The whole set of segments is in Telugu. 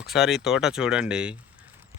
ఒకసారి ఈ తోట చూడండి.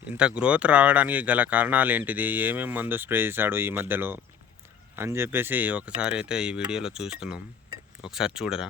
ఇంత గ్రోత్ రావడానికి గల కారణాలు ఏంటిది? ఏమేమి మందు స్ప్రే చేశాడు ఈ మధ్యలో అని చెప్పేసి ఒకసారి అయితే ఈ వీడియోలో చూస్తున్నాం. ఒకసారి చూడరా.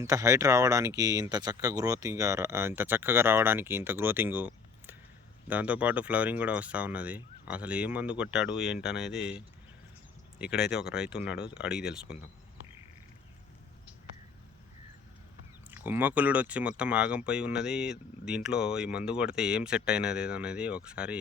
ఇంత హైట్ రావడానికి, ఇంత చక్కగా రావడానికి ఇంత గ్రోతింగు, దాంతోపాటు ఫ్లవరింగ్ కూడా వస్తూ ఉన్నది. అసలు ఏ మందు కొట్టాడు ఏంటనేది ఇక్కడైతే ఒక రైతు ఉన్నాడు, అడిగి తెలుసుకుందాం. కుమ్మకులుడు వచ్చి మొత్తం ఆగంపోయి ఉన్నది. దీంట్లో ఈ మందు కొడితే ఏం సెట్ అయినది అనేది ఒకసారి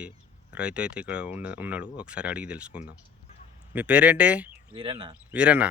రైతు అయితే ఇక్కడ ఉన్నాడు, ఒకసారి అడిగి తెలుసుకుందాం. మీ పేరేంటి? వీరన్న. వీరన్న.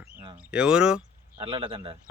ఎవరు?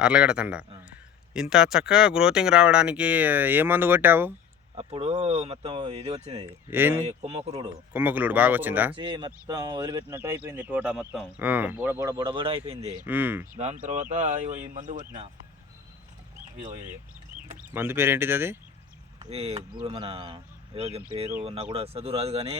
అర్లగడ్డ తండ. ఇంత చక్కగా గ్రోతింగ్ రావడానికి ఏ మందు కొట్టావు? అప్పుడు మొత్తం ఇది వచ్చింది, ఏంది? కుమ్మకులుడు బాగా వచ్చిందా? మొత్తం వదిలిపెట్టినట్టు అయిపోయింది, తోట మొత్తం బుడ బుడ బుడ బుడ అయిపోయింది. దాని తర్వాత ఈ మందు కొట్టిన. మందు పేరు ఏంటిది? అది మన యోగ్యం పేరు నాకు కూడా చదువు రాదు కానీ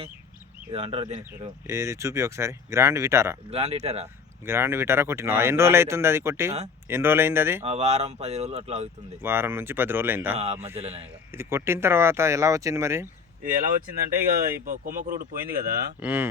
ఇది అంటారు దీని పేరు. ఏది చూపి ఒకసారి. గ్రాండ్ విటారా కొట్టినా? ఎన్ని రోజులు అవుతుంది అది కొట్టి? ఎన్ని రోజులు అయింది అది? వారం 10 రోజులు అట్లా అవుతుంది. వారం నుంచి 10 రోజులు అయిందా? మధ్యలోనే. ఇది కొట్టిన తర్వాత ఎలా వచ్చింది మరి? ఇది ఎలా వచ్చిందంటే ఇక ఇప్పుడు కొమ్మకురుడు పోయింది కదా,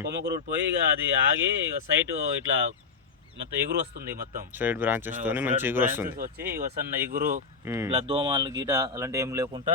కొమ్మకురుడు పోయి ఇక అది ఆగి ఇక సైట్ ఇట్లా మొత్తం ఎగురు వస్తుంది, మొత్తం సైడ్ బ్రాంచెస్ తోని మంచి ఎగురు వస్తుంది. వచ్చి సన్న ఎగురు, ఇలా దోమలు గీట అలాంటి ఏం లేకుండా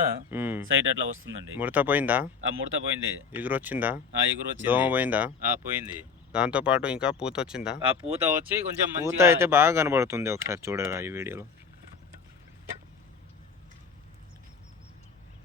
సైట్ అట్లా వస్తుందండి. ముడత పోయిందా? ముడత పోయింది. ఎగురు వచ్చిందా? ఎగురు వచ్చింది. దోమ పోయిందా? పోయింది. దాంతో పాటు ఇంకా పూత వచ్చిందా? పూత వచ్చి కొంచెం పూత అయితే బాగా కనబడుతుంది, ఒకసారి చూడరా ఈ వీడియోలో.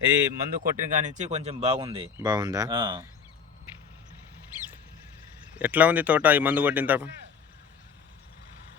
ఇది మందు కొట్టిన కాడి నుంచి కొంచెం బాగుందా? ఎట్లా ఉంది తోట ఈ మందు కొట్టిన తర్వాత?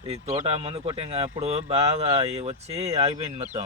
ఈ తోట మందు కొట్టినప్పుడు బాగా వచ్చి ఆగిపోయింది మొత్తం.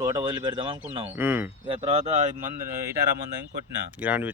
తోట వదిలి పెడదాం అనుకున్నాం. ఇక తర్వాత మందు ఇటారా మందు కొట్టిన, గ్రాండ్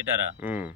ఇటారా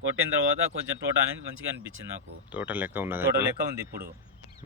కొట్టిన తర్వాత కొంచెం తోట అనేది మంచిగా అనిపించింది నాకు. తోట లెక్క ఉంది ఇప్పుడు.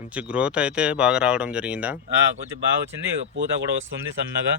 మంచి గ్రోత్ అయితే బాగా రావడం జరిగిందా? కొంచెం బాగా వచ్చింది. పూత కూడా వస్తుంది సన్నగా,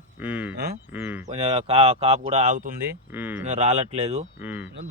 కొంచెం కాపు కూడా ఆగుతుంది, రాలట్లేదు,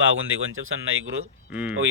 బాగుంది. కొంచెం సన్న ఎగురు,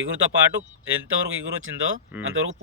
ఎగురుతో పాటు ఎంతవరకు ఎగురు వచ్చిందో అంతవరకు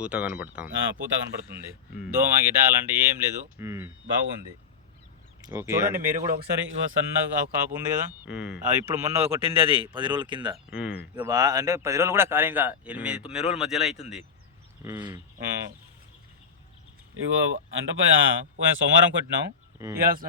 పూత కనపడుతుంది. దోమ గిట అలాంటి ఏం లేదు, బాగుంది. చూడండి మీరు కూడా ఒకసారి. సన్నగా కాపు ఉంది కదా, ఇప్పుడు మొన్న కొట్టింది అది 10 రోజుల కింద. అంటే 10 రోజులు కూడా కాలే, ఇంకా 8-9 రోజుల మధ్యలో అవుతుంది. ఇగో అంటే సోమవారం కొట్టినాం,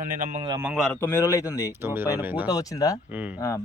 నిన్న మంగళవారం 9 రోజులు అవుతుంది. పైన పూత వచ్చిందా?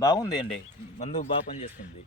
బాగుంది అండి, మందు బాగా పనిచేస్తుంది.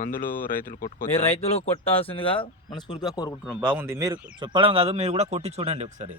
మందులు రైతులు మీరు రైతులు కొట్టాల్సిందిగా మనస్ఫూర్తిగా కోరుకుంటున్నాం. బాగుంది, మీరు చెప్పడం కాదు, మీరు కూడా కొట్టి చూడండి ఒకసారి.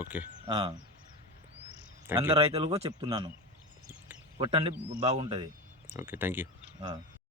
ఓకే, అందరు రైతులకు చెప్తున్నాను, కొట్టండి, బాగుంటుంది. Okay, thank you.